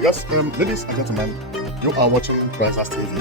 Yes, ladies and gentlemen, you are watching Princess TV.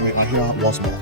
We are here once more.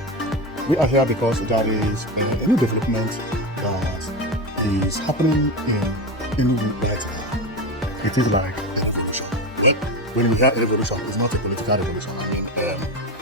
We are here because there is a new development that is happening in Enugu right now. It is like a revolution. Yep. When we hear a revolution, it's not a political revolution. I mean,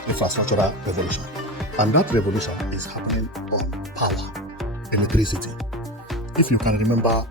infrastructural revolution. And that revolution is happening on power, electricity. If you can remember,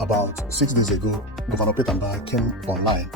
about 6 days ago, Governor Petamba came online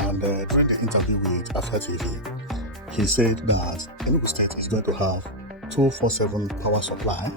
and during the interview with Africa TV, he said that Enugu State is going to have 247 power supply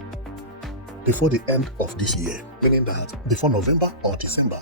before the end of this year, meaning that before November or December,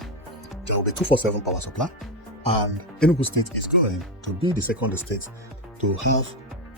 there will be 247 power supply, and Enugu State is going to be the second state to have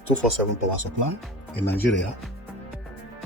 247 power supply in Nigeria,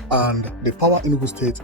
and the power Enugu State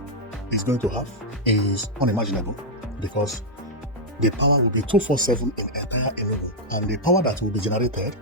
is going to have is unimaginable because the power will be 247 in entire Enugu, and the power that will be generated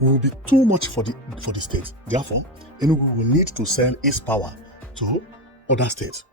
will be too much for the state. Therefore, Enugu will need to sell its power to other states.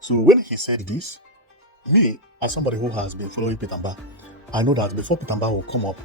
So when he said this, me, as somebody who has been following Petamba, I know that before Petamba will come up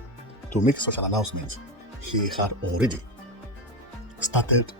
to make such an announcement, he had already started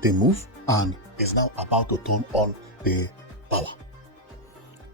the move and is now about to turn on the power.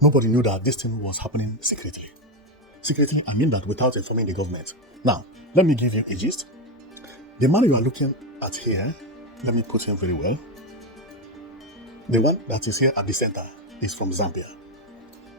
Nobody knew that this thing was happening secretly. Secretly, I mean that without informing the government. Now, let me give you a gist. The man you are looking at here, let me put him very well. The one that is here at the center is from Zambia.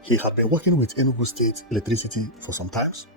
He had been working with Enugu State Electricity for some times.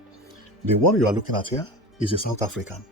The one you are looking at here is a South African.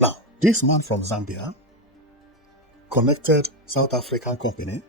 Now, this man from Zambia connected South African company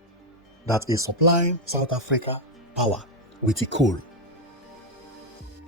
that is supplying South Africa power with the coal.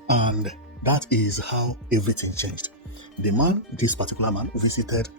And that is how everything changed. This particular man, visited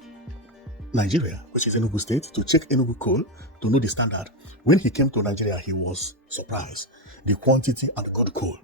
Nigeria, which is Enugu State, to check Enugu coal to know the standard. When he came to Nigeria, he was surprised. The quantity and the good coal.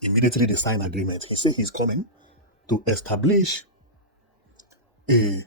Immediately they signed agreement. He said he's coming to establish a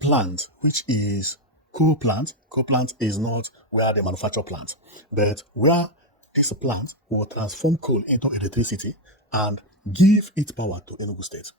plant, which is coal plant. Coal plant is not where they manufacture plant, but where this plant will transform coal into electricity and give its power to Enugu State.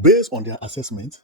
Based on their assessment,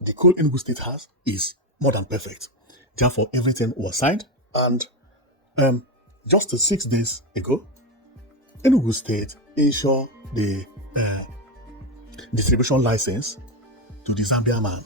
the coal Enugu State has is more than perfect. Therefore, everything was signed, and just 6 days ago, Enugu State issued the distribution license to the Zambian man.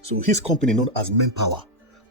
So his company, known as Manpower,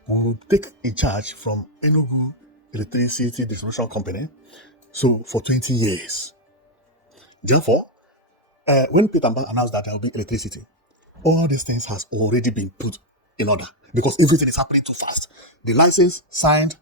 will take in charge from Enugu Electricity Distribution Company, so for 20 years. Therefore, when Petamba announced that there will be electricity, all these things has already been put in order because everything is happening too fast. The license signed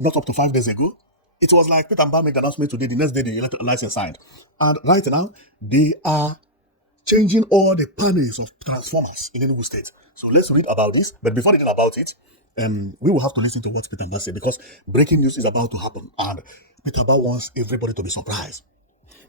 not up to 5 days ago. It was like Petamba made the announcement today, the next day the license signed. And right now, they are changing all the panels of transformers in Enugu State. So let's read about this. But before reading about it, we will have to listen to what Petamba said because breaking news is about to happen. And Petamba wants everybody to be surprised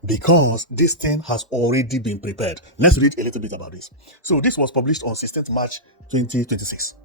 because this thing has already been prepared. Let's read a little bit about this. So this was published on 16th March 2026.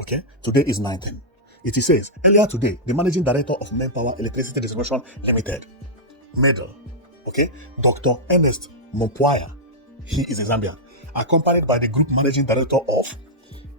Okay, today is 19th. It says, earlier today, the managing director of Manpower Electricity Distribution Limited, MEDL, okay, Dr. Ernest Mompwaya, he is a Zambian, accompanied by the group managing director of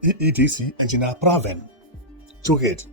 EEDC, Engineer Praven Chohed,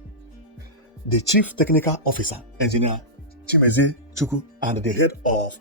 the chief technical officer, Engineer Chimeze Chukwu, and the head of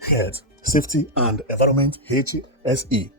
Health, Safety and Environment, HSE,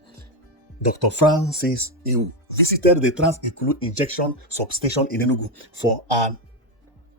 Dr. Francis Iwu, visited the Trans-Ikulu injection substation in Enugu for an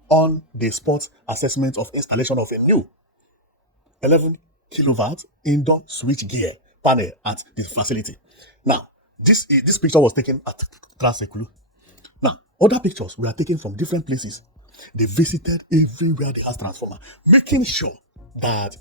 on-the-spot assessment of installation of a new 11 kilowatt indoor switchgear panel at the facility. Now, this picture was taken at Trans-Ikulu. Now, other pictures were taken from different places. They visited everywhere they have transformer, making sure that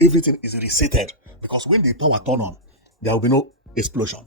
everything is resetted because when the power turn on, there will be no explosion.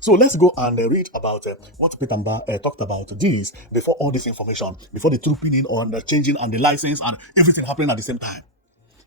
So let's go and read about what Petamba talked about this before all this information, before the trooping in on the changing and the license and everything happening at the same time.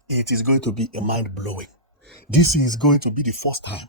It is going to be a mind-blowing. This is going to be the first time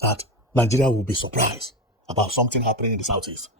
that Nigeria will be surprised about something happening in the Southeast.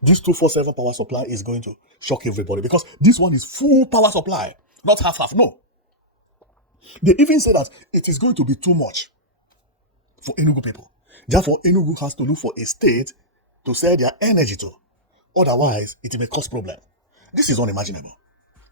This 247 power supply is going to shock everybody because this one is full power supply, not half. No. They even say that it is going to be too much for Enugu people. Therefore, Enugu has to look for a state to sell their energy to. Otherwise, it may cause problem. This is unimaginable.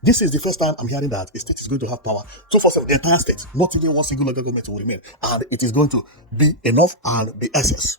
This is the first time I'm hearing that a state is going to have power 247, the entire state, not even one single local government will remain. And it is going to be enough and be excess.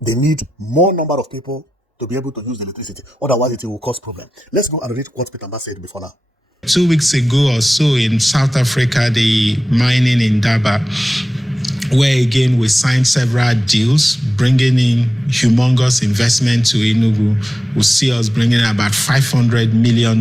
They need more number of people to be able to use the electricity. Otherwise, it will cause problem. Let's go and read what Peter Mbah said before now. 2 weeks ago or so in South Africa, the mining in Daba, where again we signed several deals, bringing in humongous investment to Enugu. We'll see us bringing about $500 million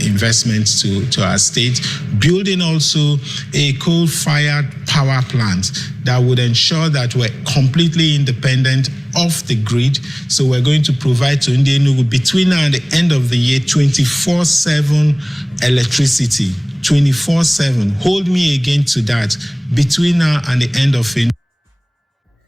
investments to our state, building also a coal-fired power plant that would ensure that we're completely independent off the grid. So we're going to provide to Enugu between now and the end of the year 24/7 electricity. 24/7. Hold me again to that. Between now and the end of it.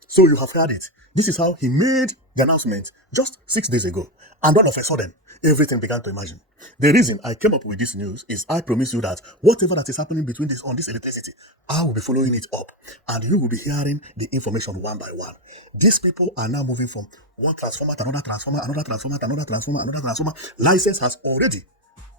So you have heard it. This is how he made the announcement just 6 days ago. And all of a sudden, everything began to imagine. The reason I came up with this news is I promise you that whatever that is happening between this on this electricity, I will be following it up. And you will be hearing the information one by one. These people are now moving from one transformer to another transformer, another transformer to another transformer, another transformer. License has already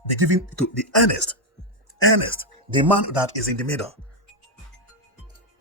been given to the Ernest, the man that is in the middle.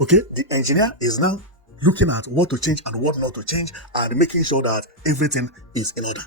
Okay, the engineer is now looking at what to change and what not to change and making sure that everything is in order.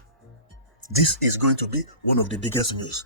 This is going to be one of the biggest news.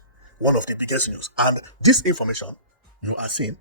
And this information you are seeing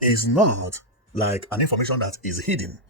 is not like an information that is hidden.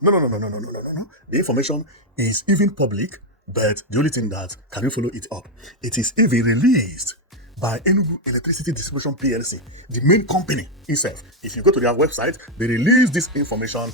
No. The information is even public, but the only thing that can you follow it up, it is even released by Enugu Electricity Distribution PLC, the main company itself. If you go to their website, they release this information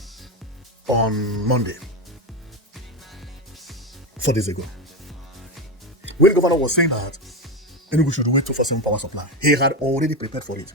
on Monday, 4 days ago. When the governor was saying that Enugu should wait 247 power supply, he had already prepared for it.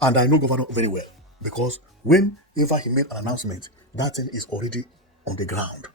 And I know governor very well, because whenever he made an announcement, that thing is already on the ground.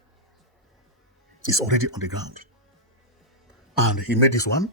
It's already on the ground. And he made this one.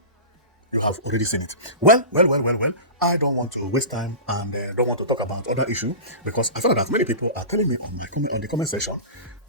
You have already seen it. Well. I don't want to waste time and don't want to talk about other issue, because I found that many people are telling me on the comment section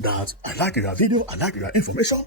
that I like your video, I like your information,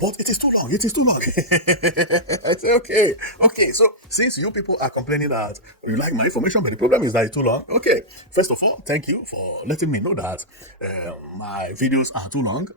but it is too long. I say, okay. So since you people are complaining that you like my information, but the problem is that it's too long. Okay. First of all, thank you for letting me know that my videos are too long.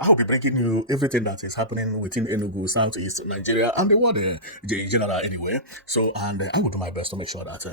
I will be bringing you everything that is happening within Enugu, Southeast Nigeria, and the world in general anyway. So, and I will do my best to make sure that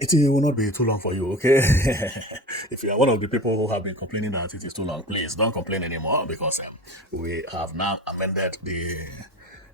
it will not be too long for you, okay? If you are one of the people who have been complaining that it is too long, please don't complain anymore, because we have now amended the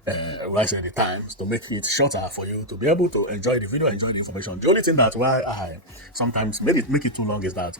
the times to make it shorter for you to be able to enjoy the video, enjoy the information. The only thing that why I sometimes make it too long is that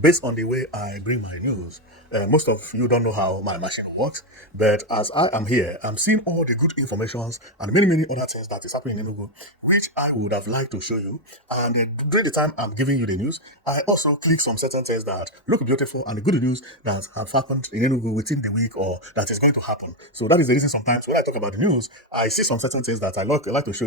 based on the way I bring my news, most of you don't know how my machine works, but as I am here, I'm seeing all the good informations and many other things that is happening in Enugu, which I would have liked to show you. And during the time I'm giving you the news, I also click some certain things that look beautiful and the good news that have happened in Enugu within the week or that is going to happen. So that is the reason sometimes when I talk about the news, I see some certain things that I like to show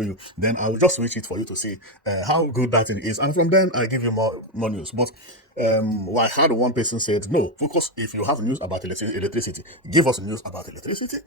you. Then I will just switch it for you to see how good that thing is, and from then I give you more news. But I had one person said, no, focus if you have news about electricity, give us news about electricity.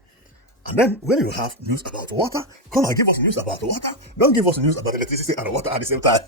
And then when you have news about water, come and give us news about water. Don't give us news about electricity and water at the same time.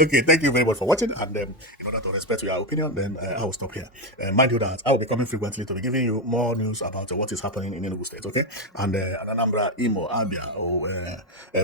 Okay, thank you very much for watching. And in order to respect your opinion, then I will stop here. Mind you that I will be coming frequently to be giving you more news about what is happening in Enugu State, okay? And Anambra, Imo, Abia,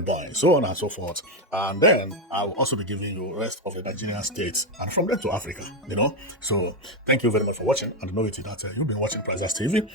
Boy, so on and so forth. And then I will also be giving you the rest of the Nigerian states and from there to Africa, you know? So thank you very much for watching. And know it that you've been watching Prices TV.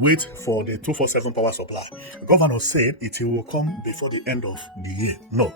Wait for the 247 power supply. The governor said it will come before the end of the year. No,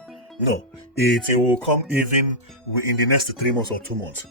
it will come even in the next 3 months or 2 months.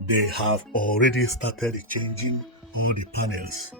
They have already started changing all the panels.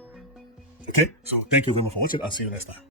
Okay, so thank you very much for watching and see you next time.